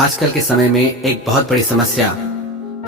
आजकल के समय में एक बहुत बड़ी समस्या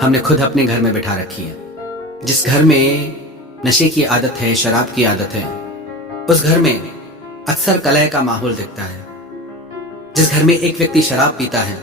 हमने खुद अपने घर में बिठा रखी है। जिस घर में नशे की आदत है, शराब की आदत है, उस घर में अक्सर कलह का माहौल दिखता है। जिस घर में एक व्यक्ति शराब पीता है,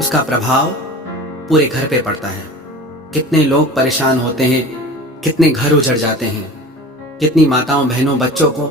उसका प्रभाव पूरे घर पे पड़ता है। कितने लोग परेशान होते हैं, कितने घर उजड़ जाते हैं, कितनी माताओं बहनों बच्चों को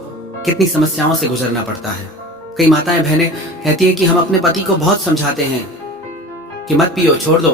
कितनी समस्याओं से गुजरना पड़ता है। कई माताएं बहनें कहती हैं कि हम अपने पति को बहुत समझाते हैं कि मत पियो, छोड़ दो,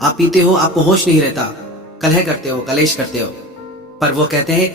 आप पीते हो, आपको होश नहीं रहता, कलह करते हो, कलेश करते हो। पर वो कहते हैं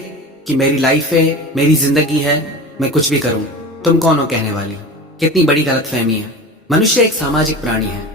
कि मेरी लाइफ है, मेरी जिंदगी है, मैं कुछ भी करूं, तुम कौन हो कहने वाली। कितनी बड़ी गलतफहमी है। मनुष्य एक सामाजिक प्राणी है।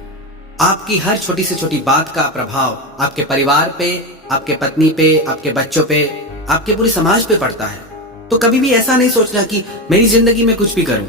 आपकी हर छोटी से छोटी बात का प्रभाव आपके परिवार पे, आपके पत्नी पे, आपके बच्चों पे, आपके पूरे समाज पे पड़ता है। तो कभी भी ऐसा नहीं सोचना कि मेरी जिंदगी में कुछ भी करूं।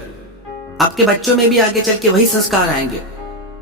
आपके बच्चों में भी आगे चल के वही संस्कार आएंगे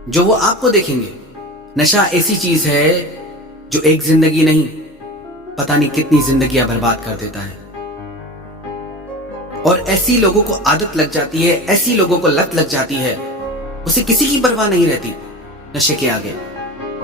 जो वो आपको देखेंगे। नशा ऐसी चीज है जो एक जिंदगी नहीं, पता नहीं कितनी जिंदगियां बर्बाद कर देता है। और ऐसी लोगों को आदत लग जाती है, ऐसी लोगों को लत लग जाती है, उसे किसी की परवाह नहीं रहती नशे के आगे।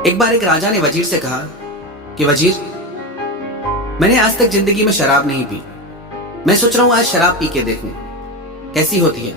एक बार एक राजा ने वजीर से कहा कि वजीर, मैंने आज तक जिंदगी में शराब नहीं पी, मैं सोच रहा हूं आज शराब पी के देखूं कैसी होती है,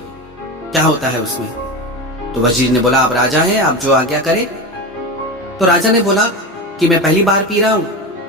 क्या होता है उसमें। तो वजीर ने बोला, आप राजा हैं, आप जो आज्ञा करें। तो राजा ने बोला कि मैं पहली बार पी रहा हूं,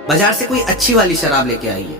बाजार से कोई अच्छी वाली शराब लेके आइए।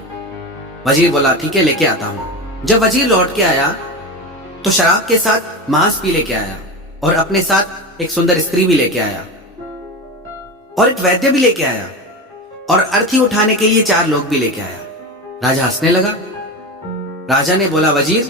वजीर बोला, ठीक है, लेके आता हूं। जब वजीर लौट के आया तो शराब के साथ मांस भी लेके आया और अपने साथ एक सुंदर स्त्री भी लेके आया और एक वैद्य भी लेके आया और अर्थी उठाने के लिए 4 लोग भी लेके आया। राजा हंसने लगा। राजा ने बोला, वजीर,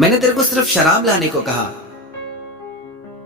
मैंने तेरे को सिर्फ शराब लाने को कहा,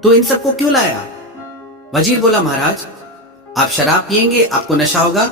तो इन सबको क्यों लाया। वजीर बोला, महाराज, आप शराब पिएंगे, आपको नशा होगा,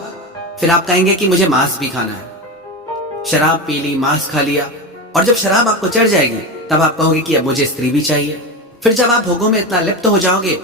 फिर आप कहेंगे कि मुझे मांस भी खाना है। शराब पी ली, मांस खा लिया, और जब शराब आपको चढ़ जाएगी तब आप कहोगे कि अब मुझे स्त्री भी चाहिए। फिर जब आप भोगों में इतना लिप्त हो जाओगे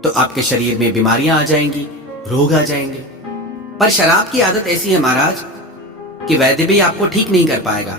तो आपके शरीर में बीमारियां आ जाएंगी, रोग आ जाएंगे। पर शराब की आदत ऐसी है महाराज कि वैद्य भी आपको ठीक नहीं कर पाएगा,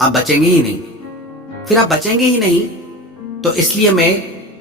आप बचेंगे ही नहीं। फिर आप बचेंगे ही नहीं तो इसलिए मैं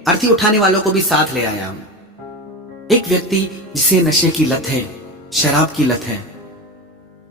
अर्थी उठाने वालों को भी साथ ले आया हूं। एक व्यक्ति जिसे नशे की लत है, शराब की लत है,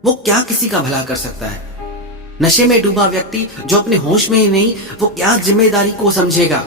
वो क्या किसी का भला कर सकता है। नशे में डूबा व्यक्ति जो अपने होश में ही नहीं, वो क्या जिम्मेदारी को समझेगा,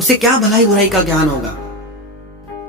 उसे क्या भलाई बुराई का ज्ञान होगा।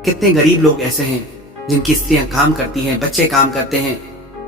कितने गरीब लोग ऐसे हैं जिनकी स्त्रियां काम करती हैं, बच्चे काम करते हैं,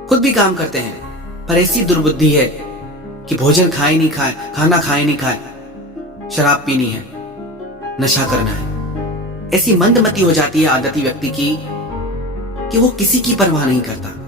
खुद भी काम करते हैं, पर ऐसी दुर्बुद्धि है कि भोजन खाए नहीं खाए, खाना खाए नहीं खाए, शराब पीनी है, नशा करना है। ऐसी मंदमती हो जाती है आदती व्यक्ति की कि वो किसी की परवाह नहीं करता।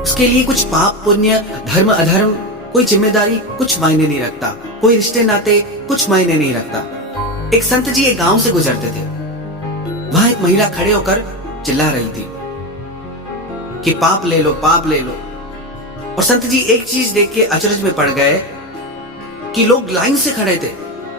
उसके लिए कुछ पाप पुण्य, धर्म अधर्म, कोई जिम्मेदारी कुछ मायने नहीं रखता, कोई रिश्ते नाते कुछ मायने नहीं रखता। एक संत जी एक गांव से गुजरते थे। वहां एक महिला खड़े होकर चिल्ला रही थी कि पाप ले लो, पाप ले लो। और संत जी एक चीज देख के अचरज में पड़ गए कि लोग लाइन से खड़े थे।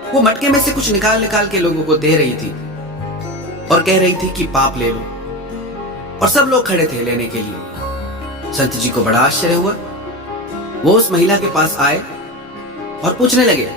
वो मटके में से कुछ निकाल निकाल के लोगों को दे रही थी और कह रही थी कि पाप ले लो, और सब लोग खड़े थे लेने के लिए। संत जी को बड़ा आश्चर्य हुआ। वो उस महिला के पास आए और पूछने लगे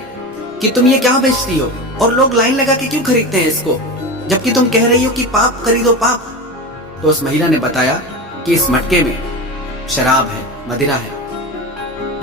कि तुम ये क्या बेचती हो और लोग लाइन लगा के क्यों खरीदते हैं इसको, जबकि तुम कह रही हो कि पाप खरीदो, पाप। तो उस महिला ने बताया कि इस मटके में शराब है, मदिरा है,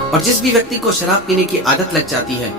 और जिस भी व्यक्ति को शराब पीने की आदत लग जाती है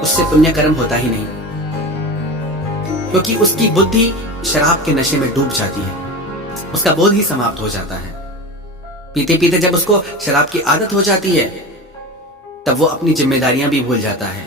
उससे पुण्य कर्म होता ही नहीं, क्योंकि उसकी बुद्धि शराब के नशे में डूब जाती है, उसका बोध ही समाप्त हो जाता है। पीते पीते जब उसको शराब की आदत हो जाती है तब वो अपनी जिम्मेदारियां भी भूल जाता है,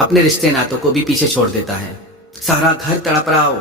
अपने रिश्ते नातों को भी पीछे छोड़ देता है। सारा घर तड़प रहा हो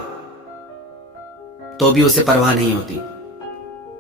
तो भी उसे परवाह नहीं होती।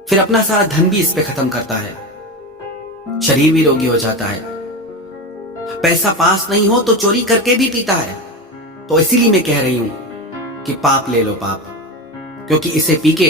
फिर अपना सारा धन भी इस पे खत्म करता है, शरीर भी रोगी हो जाता है। पैसा पास नहीं हो तो चोरी करके भी पीता है। तो इसीलिए मैं कह रही हूं कि पाप ले लो, पाप, क्योंकि इसे पी के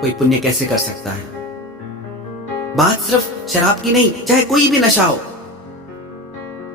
कोई पुण्य कैसे कर सकता है। बात सिर्फ शराब की नहीं, चाहे कोई भी नशा हो,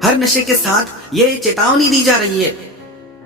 हर नशे के साथ यह चेतावनी दी जा रही है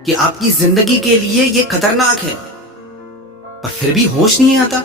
कि आपकी जिंदगी के लिए यह खतरनाक है। पर फिर भी होश नहीं आता,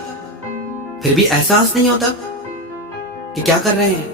फिर भी एहसास नहीं होता कि क्या कर रहे हैं।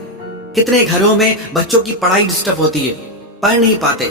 कितने घरों में बच्चों की पढ़ाई डिस्टर्ब होती है, पढ़ नहीं पाते,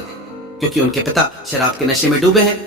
क्योंकि उनके पिता शराब के नशे में डूबे हैं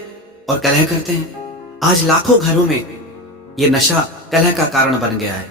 और कलह करते हैं। आज लाखों घरों में ये नशा कलह का कारण बन गया है।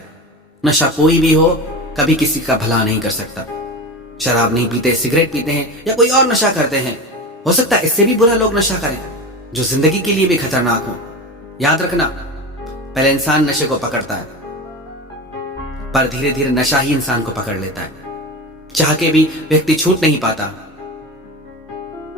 नशा कोई भी हो, कभी किसी का भला नहीं कर सकता। शराब नहीं पीते, सिगरेट पीते हैं या कोई और नशा करते हैं, हो सकता है इससे भी बुरा लोग नशा करें जो जिंदगी के लिए भी खतरनाक हो। याद रखना, पहले इंसान नशे को पकड़ता है, पर धीरे धीरे नशा ही इंसान को पकड़ लेता है। चाह के भी व्यक्ति छूट नहीं पाता।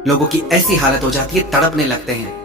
लोगों की ऐसी हालत हो जाती है, तड़पने लगते हैं,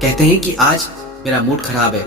कहते हैं कि आज मेरा मूड खराब है,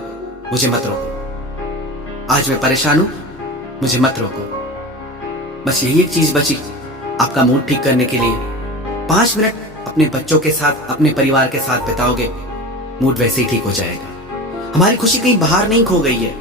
मुझे मत रोको। आज मैं परेशान हूं, मुझे मत रोको। बस यही एक चीज बची आपका मूड ठीक करने के लिए। 5 मिनट अपने बच्चों के साथ, अपने परिवार के साथ बिताओगे, मूड वैसे ही ठीक हो जाएगा। हमारी खुशी कहीं बाहर नहीं खो गई है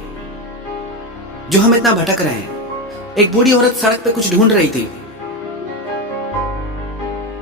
जो हम इतना भटक रहे हैं। एक बूढ़ी औरत सड़क पे कुछ ढूंढ रही थी,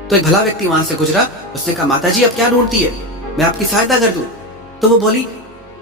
तो एक भला व्यक्ति वहां से गुजरा। उसने कहा, माता जी, अब क्या ढूंढती है, मैं आपकी सहायता कर दूं। तो वो बोली,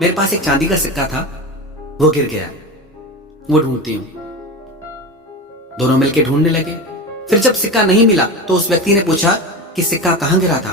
मेरे पास एक चांदी का सिक्का था, वो गिर गया, वो ढूंढती हूं। दोनों मिलकर ढूंढने लगे। फिर जब सिक्का नहीं मिला तो उस व्यक्ति ने पूछा कि सिक्का कहां गिरा था।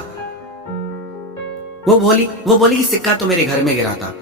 वो बोली कि सिक्का तो मेरे घर में गिरा था,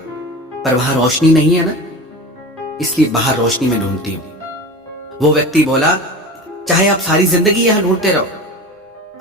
पर वहां रोशनी नहीं है ना, इसलिए बाहर रोशनी में ढूंढती हूं। वो व्यक्ति बोला, चाहे आप सारी जिंदगी यहां ढूंढते रहो,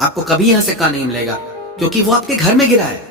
आपको कभी यहां सिक्का नहीं मिलेगा, क्योंकि वो आपके घर में गिरा है।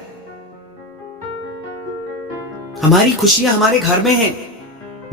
हमारी खुशियां हमारे घर में हैं,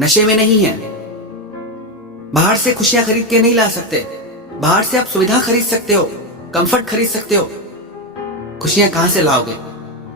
नशे में नहीं है। बाहर से खुशियां खरीद के नहीं ला सकते। बाहर से आप सुविधा खरीद सकते हो, कंफर्ट खरीद सकते हो। खुशियां कहां से लाओगे?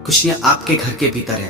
खुशियां आपके घर के भीतर है।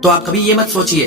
तो आप कभी ये मत सोचिए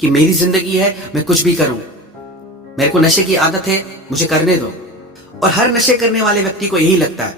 कि मेरी जिंदगी है, मैं कुछ भी करूं, मेरे को नशे की आदत है, मुझे करने दो। और हर नशे करने वाले व्यक्ति को यही लगता है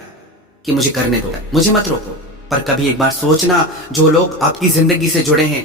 कि मुझे करने दो, मुझे मत रोको। पर कभी एक बार सोचना, जो लोग आपकी जिंदगी से जुड़े हैं,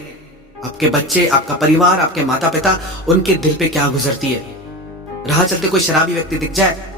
आपके बच्चे, आपका परिवार, आपके माता पिता, उनके दिल पे क्या गुजरती है। राह चलते कोई शराबी व्यक्ति दिख जाए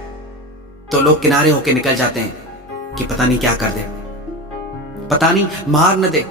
तो लोग किनारे होके निकल जाते हैं कि पता नहीं क्या कर दे, पता नहीं मार न दे,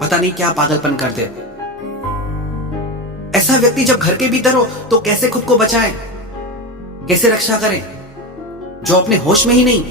पता नहीं क्या पागलपन कर दे। ऐसा व्यक्ति जब घर के भीतर हो तो कैसे खुद को बचाएं, कैसे रक्षा करें, जो अपने होश में ही नहीं।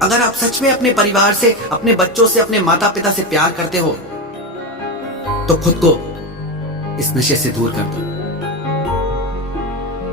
अगर आप सच में अपने परिवार से, अपने बच्चों से, अपने माता पिता से प्यार करते हो तो खुद को इस नशे से दूर कर दो।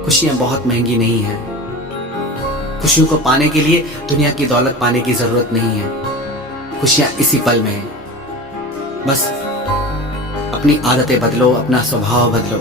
खुशियां बहुत महंगी नहीं है। खुशियों को पाने के लिए दुनिया की दौलत पाने की जरूरत नहीं है। खुशियां इसी पल में है। बस अपनी आदतें बदलो, अपना स्वभाव बदलो,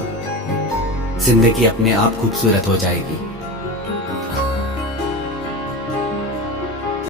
जिंदगी अपने आप खूबसूरत हो जाएगी।